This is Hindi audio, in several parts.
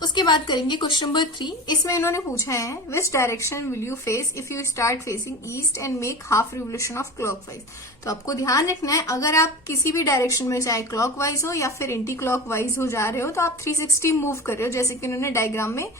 उसके बाद करेंगे क्वेश्चन नंबर 3। इसमें इन्होंने पूछा है which direction will you face if you start facing east and make half revolution of clockwise. तो आपको ध्यान रखना है, अगर आप किसी भी डायरेक्शन में चाहे क्लॉकवाइज हो या फिर एंटी क्लॉकवाइज हो जा रहे हो तो आप 360 मूव कर रहे हो, जैसे कि इन्होंने डायग्राम में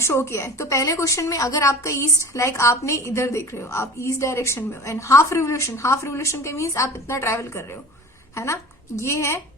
शो किया है। तो पहले क्वेश्चन में अगर आपका ईस्ट आपने इधर देख रहे हो, आप ईस्ट डायरेक्शन में हो एंड हाफ रिवोल्यूशन के मीन्स आप इतना ट्रेवल कर रहे हो, है ना, ये है,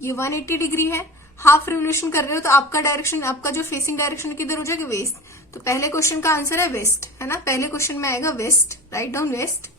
ये 180 डिग्री है, हाफ रिवोल्यूशन कर रहे हो तो आपका डायरेक्शन, आपका जो फेसिंग डायरेक्शन किधर हो जाएगा, वेस्ट। तो पहले क्वेश्चन का आंसर है वेस्ट, है ना, पहले क्वेश्चन में आएगा west, write down west.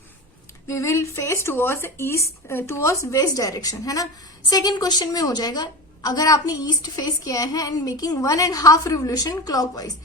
We will face towards east, towards west direction, है ना। सेकेंड क्वेश्चन में हो जाएगा अगर आपने ईस्ट फेस किया है एंड मेकिंग 1.5 रिवोल्यूशन क्लॉकवाइज।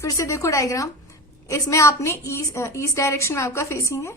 फिर से देखो डायग्राम, इसमें आपने ईस्ट डायरेक्शन में आपका फेसिंग है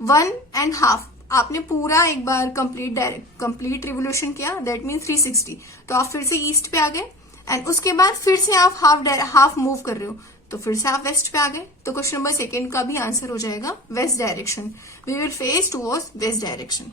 1.5, आपने पूरा एक बार कंप्लीट रिवोल्यूशन किया, दैट मीन 360। तो आप फिर से ईस्ट पे आ गए एंड उसके बाद फिर से आप हाफ मूव कर रहे हो तो फिर से आप वेस्ट पे आ गए। तो क्वेश्चन नंबर 2 का भी आंसर हो जाएगा west direction, we will face towards west direction.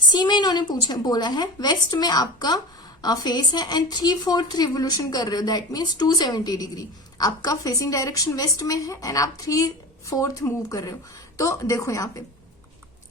C में इन्होंने बोला है वेस्ट में आपका फेस है एंड 3/4 रिवोल्यूशन कर रहे हो, दैट मीन्स 270 डिग्री। आपका फेसिंग डायरेक्शन वेस्ट में है एंड आप 3/4 मूव कर रहे हो। तो देखो यहाँ पे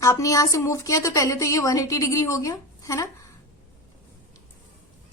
आपने यहां से मूव किया तो पहले तो ये 180 डिग्री हो गया, है ना,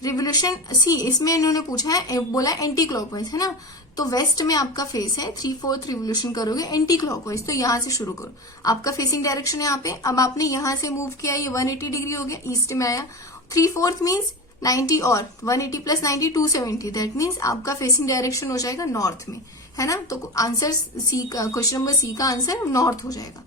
रिवोल्यूशन। सी इसमें इन्होंने पूछा है, बोला एंटी क्लॉकवाइज, है ना, तो वेस्ट में आपका फेस है, 3/4 रिवोल्यूशन करोगे एंटी क्लॉकवाइज। तो यहां से शुरू करो, आपका फेसिंग डायरेक्शन यहाँ पे, अब आपने यहां से मूव किया, ये 180 डिग्री हो गया, ईस्ट में आया, 3/4 मीन्स 90 और 180 + 90 270, दैट मीन्स आपका फेसिंग डायरेक्शन हो जाएगा नॉर्थ में, है ना। तो आंसर सी का, क्वेश्चन नंबर सी का आंसर नॉर्थ हो जाएगा।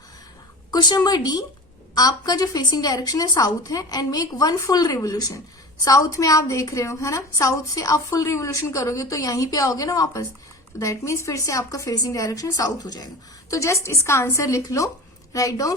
क्वेश्चन नंबर डी, आपका जो फेसिंग डायरेक्शन है साउथ है and make 1 full revolution. South में आप देख रहे हो, है ना, साउथ से आप फुल रिवोल्यूशन करोगे तो यहीं पे आओगे ना वापस, तो दैट मीन्स फिर से आपका फेसिंग डायरेक्शन साउथ हो जाएगा। तो जस्ट इसका आंसर लिख लो, write down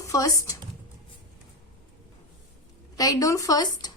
first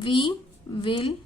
we will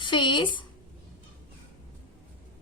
face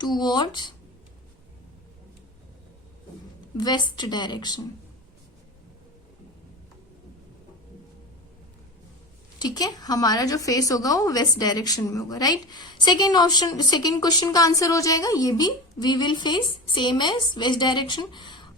towards west direction, ठीक है, हमारा जो फेस होगा वो वेस्ट डायरेक्शन में होगा, राइट। सेकेंड क्वेश्चन का आंसर हो जाएगा ये भी, we will face same as west direction.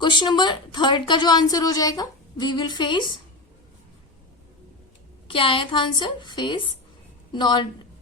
Question number 3 का जो आंसर हो जाएगा वी विल फेस, क्या आया था answer,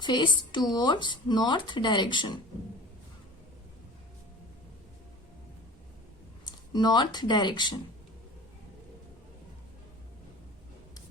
face towards north direction,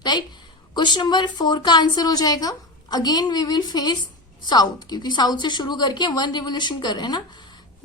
right. Question number 4 का आंसर हो जाएगा again we will face south, क्योंकि साउथ से शुरू करके 1 रिवोल्यूशन कर रहे हैं ना,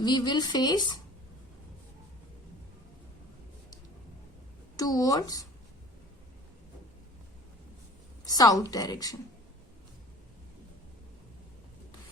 we will face towards south direction,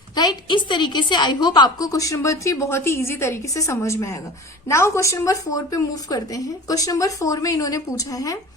right. इस तरीके से आई होप आपको क्वेश्चन नंबर 3 बहुत ही इजी तरीके से समझ में आएगा। नाउ क्वेश्चन नंबर 4 पे मूव करते हैं। क्वेश्चन नंबर 4 में इन्होंने पूछा है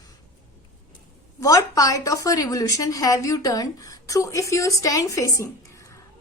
What part of a revolution have you turned through if you stand facing?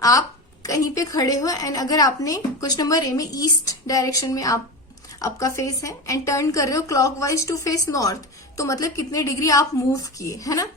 आप कहीं पे खड़े हो एंड अगर आपने क्वेश्चन नंबर ए में ईस्ट डायरेक्शन में आपका फेस है एंड टर्न कर रहे हो क्लॉकवाइज टू फेस नॉर्थ, तो मतलब कितने डिग्री आप मूव किए, है ना।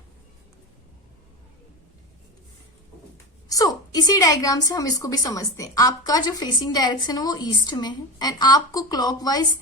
इसी डायग्राम से हम इसको भी समझते हैं। आपका जो फेसिंग डायरेक्शन है वो ईस्ट में है एंड आपको क्लॉकवाइज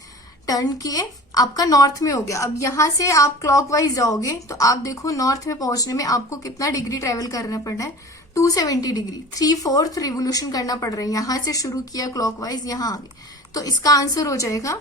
टर्न किए, आपका नॉर्थ में हो गया। अब यहां से आप क्लॉकवाइज जाओगे तो आप देखो नॉर्थ में पहुंचने में आपको कितना डिग्री ट्रेवल करना पड़ रहा है, 270 डिग्री, 3/4 रिवोल्यूशन करना पड़ रहा है। यहां से शुरू किया क्लॉकवाइज, यहां आ गए, तो इसका आंसर हो जाएगा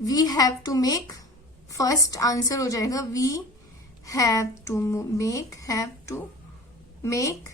we have to make, first answer हो जाएगा we have to make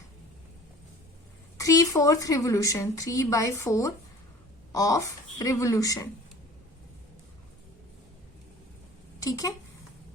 3/4 revolution, 3/4 of revolution, ठीक है।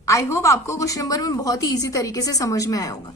आई होप आपको क्वेश्चन नंबर में बहुत ही इजी तरीके से समझ में आया होगा।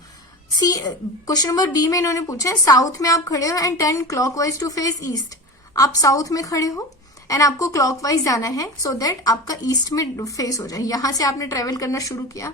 क्वेश्चन नंबर बी में इन्होंने पूछा है साउथ में आप खड़े हो and turn clockwise to face east. आप साउथ में खड़े हो एंड आपको क्लॉकवाइज जाना है सो दैट आपका ईस्ट में फेस हो जाए। यहां से आपने ट्रेवल करना शुरू किया,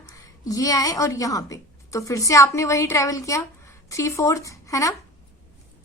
ये आए और यहाँ पे, तो फिर से आपने वही ट्रेवल किया 3/4, है ना।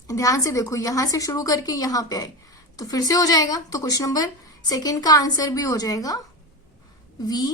ध्यान से देखो, यहां से शुरू करके यहां पे आए तो फिर से हो जाएगा। तो क्वेश्चन नंबर 2 का आंसर भी हो जाएगा we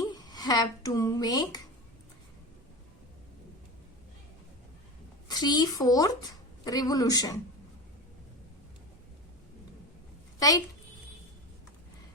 have to make 3/4 revolution, right.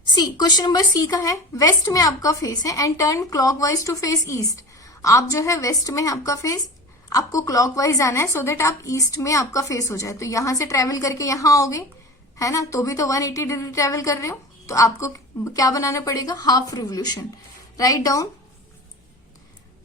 C, question number C का है, वेस्ट में आपका फेस है and turn clockwise to face east. आप जो है वेस्ट में है आपका फेस, आपको क्लॉकवाइज आना है सो देट आप ईस्ट में आपका फेस हो जाए। तो यहां से ट्रेवल करके यहां आओगे, है ना, तो भी तो 180 डिग्री ट्रेवल कर रहे हो, तो आपको क्या बनाना पड़ेगा, half revolution. Write down.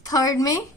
Third में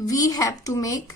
we have to make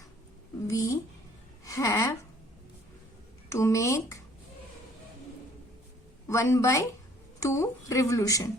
1/2 revolution,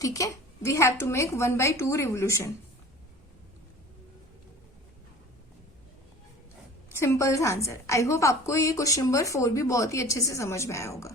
ठीक है, we have to make 1/2 revolution. Simple answer. I hope आपको ये क्वेश्चन नंबर 4 भी बहुत ही अच्छे से समझ में आया होगा।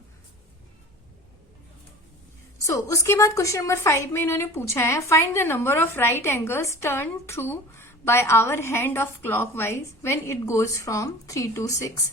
उसके बाद क्वेश्चन नंबर 5 में इन्होंने पूछा है, find the number of right angles turn through by hour hand of clockwise when it goes from 3 to 6।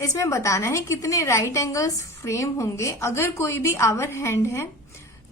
इसमें बताना है कितने राइट एंगल्स फ्रेम होंगे अगर कोई भी आवर हैंड है,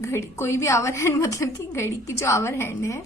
घड़ी, कोई भी आवर हैंड मतलब कि घड़ी की जो आवर हैंड है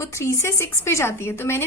वो 3 से 6 पे जाती है। तो मैंने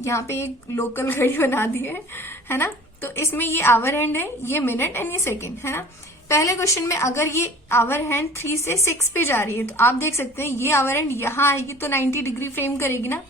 यहाँ पे एक लोकल घड़ी बना दी है ना। तो इसमें ये आवर हैंड है, ये मिनट एंड ये सेकेंड, है ना। पहले क्वेश्चन में अगर ये आवर हैंड 3 से 6 पे जा रही है तो आप देख सकते हैं ये आवर हैंड यहाँ आएगी तो 90 डिग्री फ्रेम करेगी ना,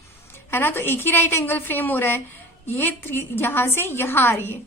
है ना। तो एक ही राइट एंगल फ्रेम हो रहा है, ये 3 यहां से यहां आ रही है।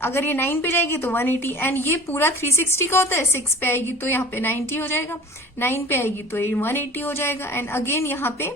अगर ये 9 पे जाएगी तो 180 एंड ये पूरा 360 का होता है, 6 पे आएगी तो यहाँ पे 90 हो जाएगा, 9 पे आएगी तो ये 180 हो जाएगा एंड अगेन यहाँ पे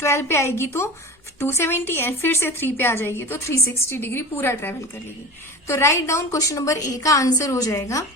12 पे आएगी तो 270 एंड फिर से 3 पे आ जाएगी तो 360 डिग्री पूरा ट्रेवल करेगी। तो write down question number A का आंसर हो जाएगा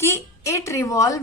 कि इट रिवॉल्व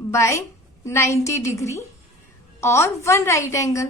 बाय 90 डिग्री और 1 राइट एंगल,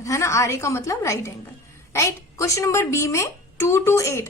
है ना। आर ए का मतलब right angle, right. Question number B में 2 to 8,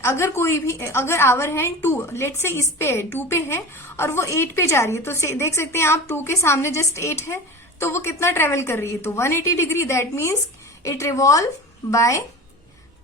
अगर आवर हैंड 2 लेट से इस पे 2 पे है और वो 8 पे जा रही है तो देख सकते हैं आप 2 के सामने जस्ट 8 है तो वो कितना ट्रेवल कर रही है, तो 180 degree. That means it revolve by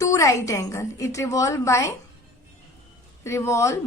2 right angle, it revolve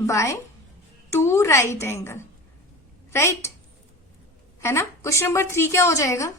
by 2 right angle, right, है ना। क्वेश्चन नंबर 3 क्या हो जाएगा,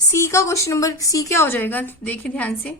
सी का क्वेश्चन नंबर सी क्या हो जाएगा, देखिए ध्यान से।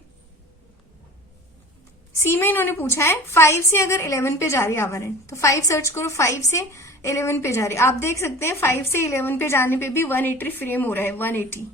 सी में इन्होंने पूछा है 5 से अगर 11 पे जा रही आवर है तो 5 सर्च करो, 5 से 11 पे जा रही, आप देख सकते हैं 5 से 11 पे जाने पे भी 180 फ्रेम हो रहा है, 180,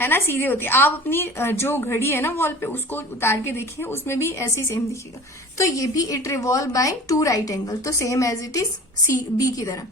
है ना, सीधे होती है। आप अपनी जो घड़ी है ना वॉल पे उसको उतार के देखिए, उसमें भी ऐसे ही सेम दिखेगा। तो ये भी it revolve by 2 right angle, तो same as it is C B की तरह।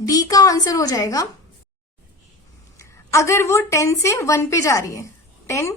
डी का आंसर हो जाएगा अगर वो 10 से 1 पे जा रही है, 10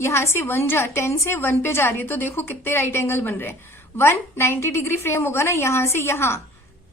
यहां से 10 से 1 पे जा रही है तो देखो कितने राइट एंगल बन रहे हैं, 190 डिग्री फ्रेम होगा ना यहां से यहां,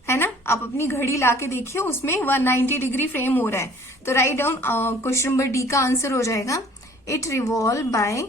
है ना। आप अपनी घड़ी लाके देखिए उसमें 190 डिग्री फ्रेम हो रहा है। तो write down question number D का आंसर हो जाएगा it revolve by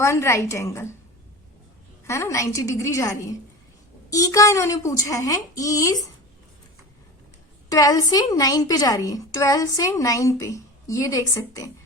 1 right angle, है ना, 90 डिग्री जा रही है। ई का इन्होंने पूछा है, ई इज 12 से 9 पे जा रही है, 12 से 9 पे, ये देख सकते हैं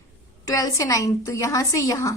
12 से 9, तो यहां से यहां,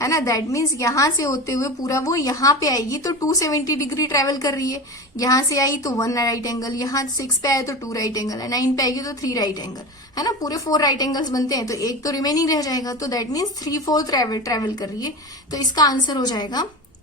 है ना। दैट मीन्स यहां से होते हुए पूरा वो यहां पे आएगी तो 270 डिग्री ट्रेवल कर रही है। यहां से आई तो 1 राइट एंगल, यहां 6 पे आए तो 2 राइट एंगल, 9 पे आएगी तो 3 राइट एंगल, है ना। पूरे 4 राइट एंगल्स बनते हैं तो एक तो रिमेनिंग रह जाएगा, तो दैट मीन्स 3/4 ट्रेवल कर रही है। तो इसका आंसर हो जाएगा,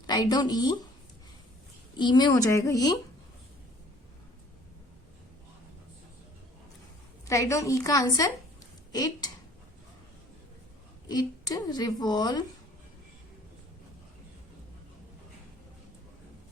राइट डाउन ई में हो जाएगा ये, राइट डाउन ई का answer it revolve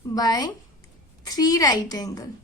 by 3 right angle,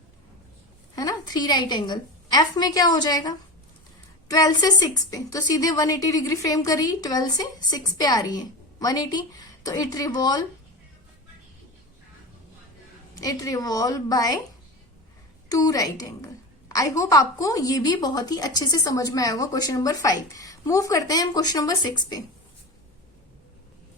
है ना, 3 राइट एंगल। एफ में क्या हो जाएगा, 12 से 6 पे, तो सीधे 180 डिग्री फ्रेम कर रही, 12 से 6 पे आ रही है 180, तो it revolve by 2 right angle. I hope आपको ये भी बहुत ही अच्छे से समझ में आया होगा क्वेश्चन नंबर 5। मूव करते हैं हम क्वेश्चन नंबर 6 पे।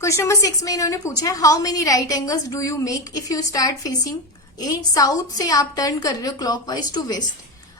क्वेश्चन नंबर 6 में इन्होंने पूछा है, how many right angles do you make if you start facing A, south से आप टर्न कर रहे हो क्लॉकवाइज टू वेस्ट।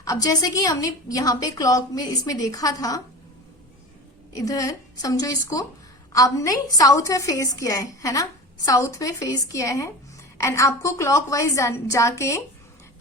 अब जैसे कि हमने यहाँ पे क्लॉक में इसमें देखा था, इधर समझो इसको, आपने साउथ में फेस किया है ना, साउथ में फेस किया है एंड आपको क्लॉकवाइज जाके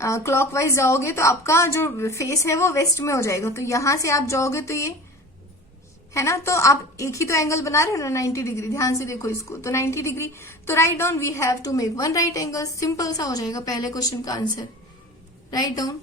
क्लॉकवाइज जाओगे तो आपका जो फेस है वो वेस्ट में हो जाएगा। तो यहां से आप जाओगे तो ये है ना, तो आप एक ही तो एंगल बना रहे हो ना 90 डिग्री, ध्यान से देखो इसको, तो 90 डिग्री। तो write down we have to make one right angle, simple सा हो जाएगा पहले क्वेश्चन का answer. Write down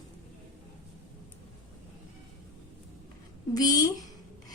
we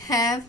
have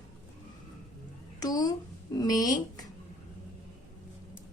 to make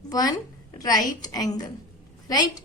one right angle. Right,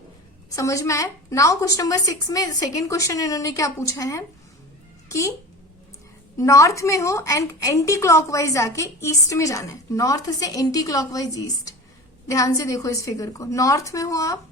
समझ में आया। नाउ क्वेश्चन नंबर 6 में सेकेंड क्वेश्चन इन्होंने क्या पूछा है कि नॉर्थ में हो एंड एंटी क्लॉकवाइज जाके ईस्ट में जाना है। नॉर्थ से एंटी क्लॉकवाइज ईस्ट, ध्यान से देखो इस फिगर को। नॉर्थ में हो आप,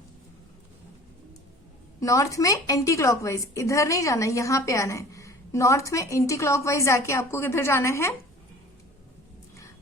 नॉर्थ में एंटी क्लॉकवाइज, इधर नहीं जाना है, यहां पे आना है। नॉर्थ में एंटी क्लॉकवाइज जाके आपको किधर जाना है,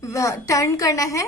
टर्न करना है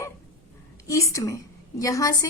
ईस्ट में। यहां से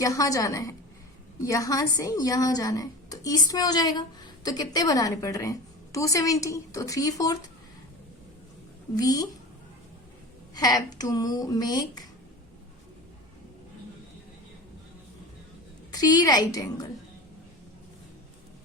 यहां जाना है, यहां से यहां जाना है, तो ईस्ट में हो जाएगा। तो कितने बनाने पड़ रहे हैं, 270, तो 3/4 we have to make 3 right angle।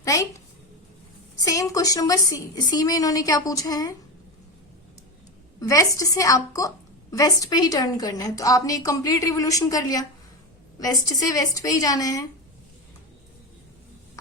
Right, same question number C में इन्होंने क्या पूछा है, वेस्ट से आपको वेस्ट पे ही टर्न करना है। तो आपने एक कंप्लीट रिवोल्यूशन कर लिया, वेस्ट से वेस्ट पे ही जाना है।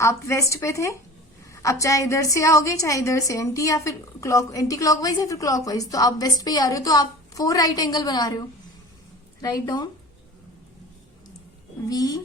आप वेस्ट पे थे, अब चाहे इधर से आओगे चाहे इधर से, एंटी या फिर एंटी क्लॉकवाइज या फिर क्लॉकवाइज, तो आप वेस्ट पे ही आ रहे हो, तो आप 4 राइट एंगल बना रहे हो। Write down we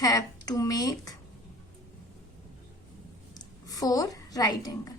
have to make 4 right angle.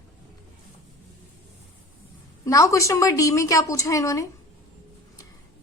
Now question number D में क्या पूछा है इन्होंने,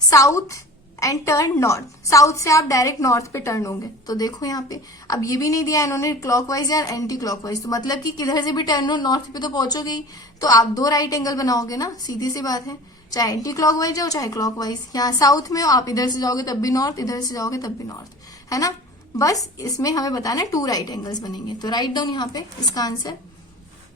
south and turn north. South से आप डायरेक्ट नॉर्थ पे टर्न होंगे। तो देखो यहाँ पे अब ये भी नहीं दिया इन्होंने क्लॉकवाइज या एंटी क्लॉकवाइज, तो मतलब कि किधर से भी टर्न हो नॉर्थ पे तो पहुंचोगे ही। तो आप 2 राइट एंगल बनाओगे ना, सीधी सी बात है, चाहे एंटी क्लॉकवाइज हो चाहे क्लॉकवाइज। यहाँ साउथ में हो, आप इधर से जाओगे तब भी नॉर्थ, इधर से जाओगे तब भी नॉर्थ, है ना। बस इसमें हमें बताना है 2 राइट एंगल्स बनेंगे। तो राइट डाउन यहाँ पे इसका answer.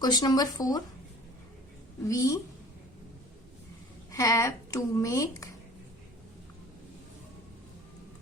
Question number 4 we have to make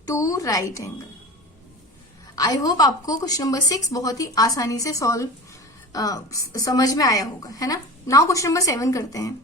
2 right angle। I hope आपको क्वेश्चन नंबर 6 बहुत ही आसानी से सॉल्व समझ में आया होगा, है ना। नाउ क्वेश्चन नंबर 7 करते हैं।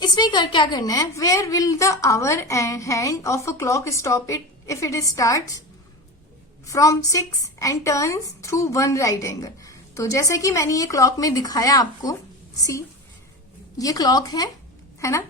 इसमें क्या करना है, where will the hour hand of a clock stop it if it start from 6 and turns through 1 right angle. तो जैसा कि मैंने ये क्लॉक में दिखाया आपको, सी ये क्लॉक है ना।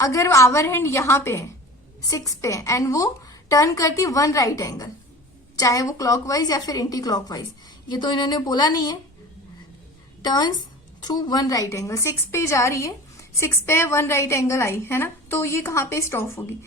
अगर आवर हैंड यहां पे है 6 पे एंड वो टर्न करती 1 राइट एंगल, चाहे वो क्लॉकवाइज या फिर एंटी क्लॉकवाइज, ये तो इन्होंने बोला नहीं है, टर्न्स थ्रू 1 राइट एंगल, 6 पे जा रही है, 6 पे 1 राइट एंगल आई है ना। तो ये कहां पे स्टॉप होगी,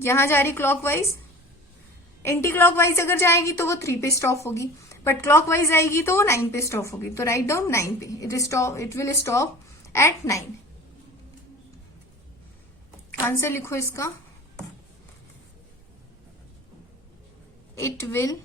यहां जा रही क्लॉकवाइज। एंटी क्लॉकवाइज अगर जाएगी तो वो 3 पे स्टॉप होगी, बट क्लॉकवाइज आएगी तो वो 9 पे स्टॉप होगी। तो राइट डाउन 9 पे, it will stop at 9। Answer लिखो इसका, it will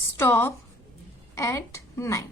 stop at 9।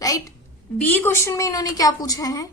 Right, B question में इन्होंने क्या पूछा है,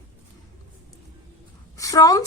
from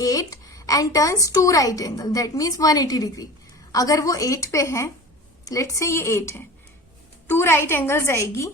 8 and turns 2 right angle, that means 180 degree. अगर वो 8 पे है, लेट्स से ये 8 है, 2 राइट एंगल्स आएगी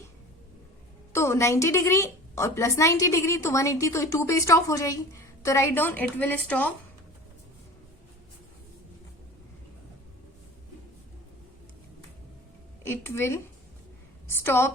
तो 90 डिग्री और प्लस 90 डिग्री, तो 180, तो 2 पे स्टॉप हो जाएगी। तो write down it will stop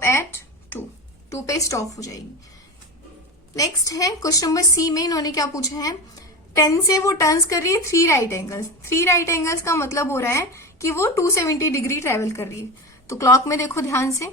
eight 2 पे स्टॉप हो जाएगी। नेक्स्ट है क्वेश्चन नंबर सी में इन्होंने क्या पूछा है, 10 से वो टर्न्स कर रही है 3 राइट एंगल्स। 3 राइट एंगल्स का मतलब हो रहा है कि वो 270 डिग्री ट्रेवल कर रही है। तो क्लॉक में देखो ध्यान से,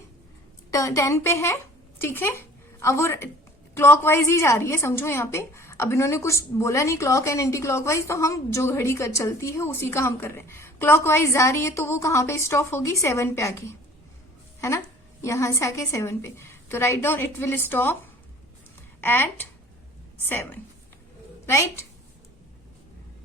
10 पे है, ठीक है, अब वो क्लॉकवाइज ही जा रही है, समझो यहाँ पे। अब इन्होंने कुछ बोला नहीं क्लॉक एंड एंटी क्लॉकवाइज, तो हम जो घड़ी कर चलती है उसी का हम कर रहे हैं। क्लॉकवाइज जा रही है तो वो कहां पे स्टॉप होगी, 7 पे आके, है ना, यहां से आके 7 पे। तो write down it will stop at 7। Right,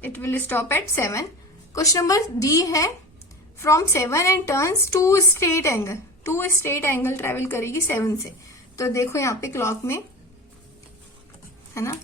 it will stop at 7। Question number D है, from 7 and turns 2 straight angle. 2 straight angle travel करेगी 7 से। तो देखो यहाँ पे क्लॉक में है ना।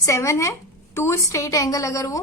7 है, 2 स्ट्रेट एंगल अगर वो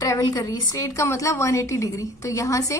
ट्रेवल कर रही है, स्ट्रेट का मतलब 180 डिग्री, तो यहां से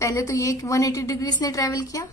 पहले तो ये 180 डिग्री इसने ट्रेवल किया,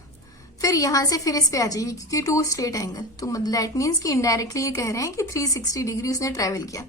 फिर यहां से फिर इस पे आ जाएगी क्योंकि 2 स्ट्रेट एंगल, तो दैट मीन्स कि इनडायरेक्टली ये कह रहे हैं कि 360 डिग्री उसने ट्रेवल किया।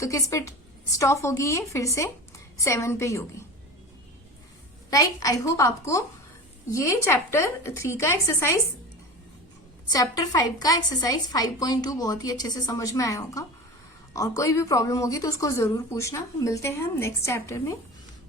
तो किस पे स्टॉप होगी ये, फिर से 7 पे ही होगी, राइट। आई होप आपको ये चैप्टर 3 का एक्सरसाइज, चैप्टर 5 का एक्सरसाइज 5.2 बहुत ही अच्छे से समझ में आया होगा। और कोई भी प्रॉब्लम होगी तो उसको जरूर पूछना। मिलते हैं हम नेक्स्ट चैप्टर में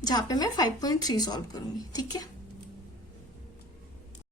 जहां पे मैं 5.3 सॉल्व करूंगी, ठीक है।